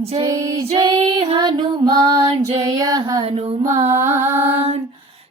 जय जय हनुमान जय हनुमान,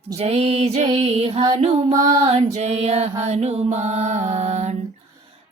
जय जय हनुमान जय हनुमान।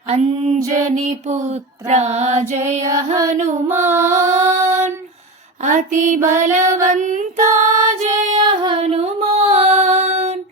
अंजनी पुत्रा जय हनुमान, अति बलवंता जय हनुमान।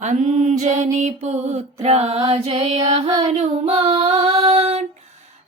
अंजनी पुत्रा जय हनुमान,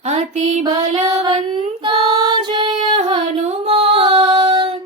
अति बलवंता जय हनुमान।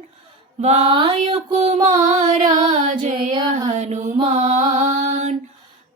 वायुकुमारा जय हनुमान,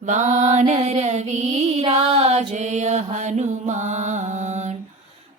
वानरवीरा जय हनुमान।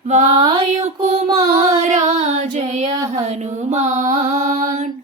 वायुकुमारा जय हनुमान,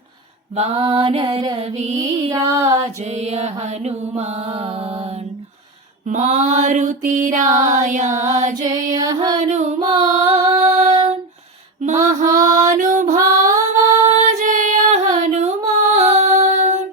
वानरवीरा जय हनुमान। मारुतिराया जय हनुमान, महानुभावा जय हनुमान।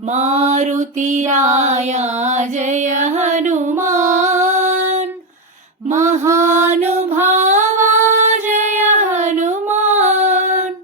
मारुतिराया जय हनुमान, महानुभावा जय हनुमान।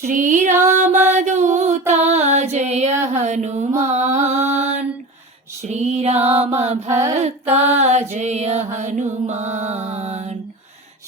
श्रीरामदूता जय हनुमान, श्रीराम भक्ता जय हनुमान।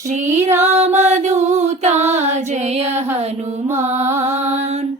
श्रीरामदूता जय हनुमान,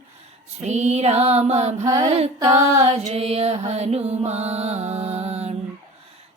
श्रीराम भक्ता जय हनुमान।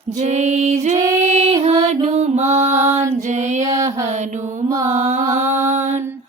जय जय हनुमान जय हनुमान,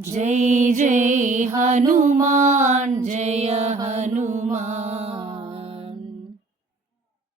जय जय हनुमान जय हनुमान।